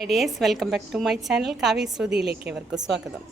Dears welcome back to my channel Kavya ശ്രുതിയിലേക്ക് അവർക്ക് സ്വാഗതം.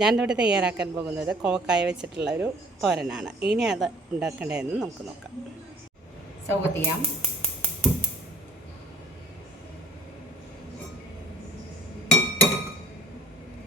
ഞാനിവിടെ തയ്യാറാക്കാൻ പോകുന്നത് കോവക്കായ വെച്ചിട്ടുള്ള ഒരു തോരനാണ്. ഇനി അത് ഉണ്ടാക്കേണ്ടതെന്ന് നമുക്ക് നോക്കാം. സൗകര്യം ചെയ്യാം.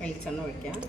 വെളിച്ചെണ്ണ ഒഴിക്കാം.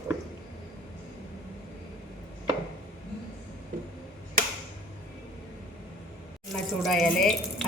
എണ്ണ ചൂടായാൽ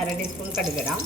1/2 ടീസ്പൂൺ കടുകിടാം.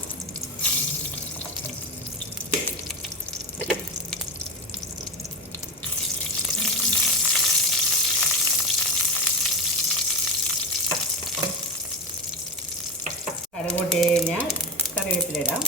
കടുക് പൊട്ടി കഴിഞ്ഞാൽ കറിവേപ്പിലിടാം.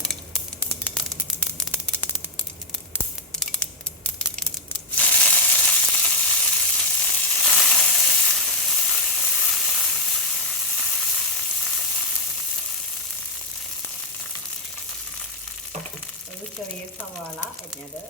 ഒരു ചെറിയ സവാള അരിഞ്ഞത്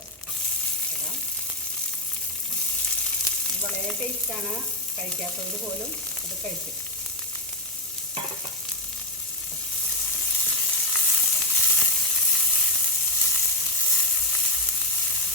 ഇടാം. വളരെ ടേസ്റ്റാണ്. കഴിക്കാത്തവർ പോലും അത് കഴിക്കും.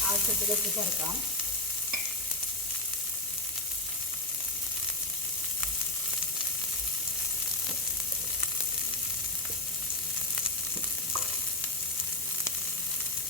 ആവശ്യത്തിൽ ഉപ്പ് ചേർക്കാം.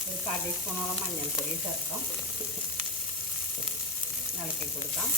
ഒരു 1/4 ടീസ്പൂണോളം മഞ്ഞൾപ്പൊടി ചേർക്കാം. ഇളക്കി കൊടുക്കാം.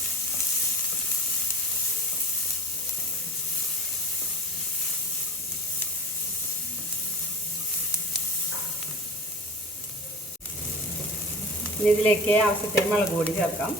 ഇതിലേക്ക് ആവശ്യത്തിന് മുളക് പൊടി ചേർക്കാം.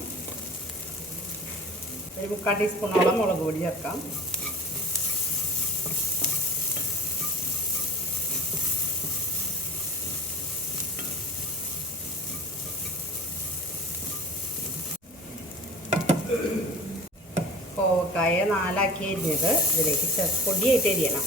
ഒരു 3/4 ടീസ്പൂണോളം മുളക് പൊടി ചേർക്കാം. കോവക്കായ 4 അരിഞ്ഞത് ഇതിലേക്ക് പൊടിയായിട്ട് അരിയണം.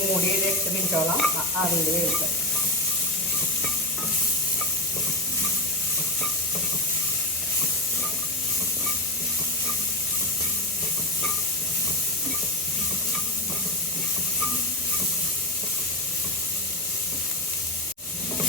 മൂടി 8 മിനിറ്റോളം ആവിയിൽ വേവിക്കാം.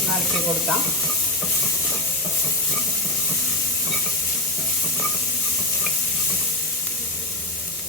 ഇളക്കി കൊടുക്കാം.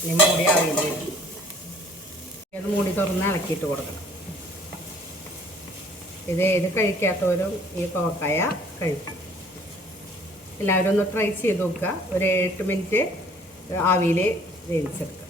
ഇനി മൂടി ആവില്ല. ഇത് മൂടി തുറന്ന് ഇളക്കിയിട്ട് കൊടുക്കണം. ഇത് കഴിക്കാത്തവരും ഈ കോവക്കായ കഴിക്കും. എല്ലാവരും ഒന്ന് ട്രൈ ചെയ്ത് നോക്കുക. ഒരു 8 മിനിറ്റ് ആവിയിൽ വേവിച്ചെടുക്കുക.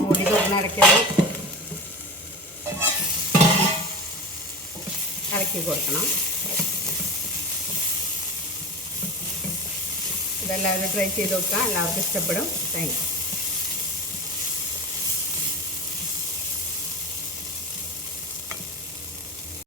മൂടി തുറന്നടയ്ക്കണം. ഇളക്കി കൊടുക്കണം. ഇതെല്ലാവരും ട്രൈ ചെയ്ത് നോക്കുക. എല്ലാവർക്കും ഇഷ്ടപ്പെടും. Thank you.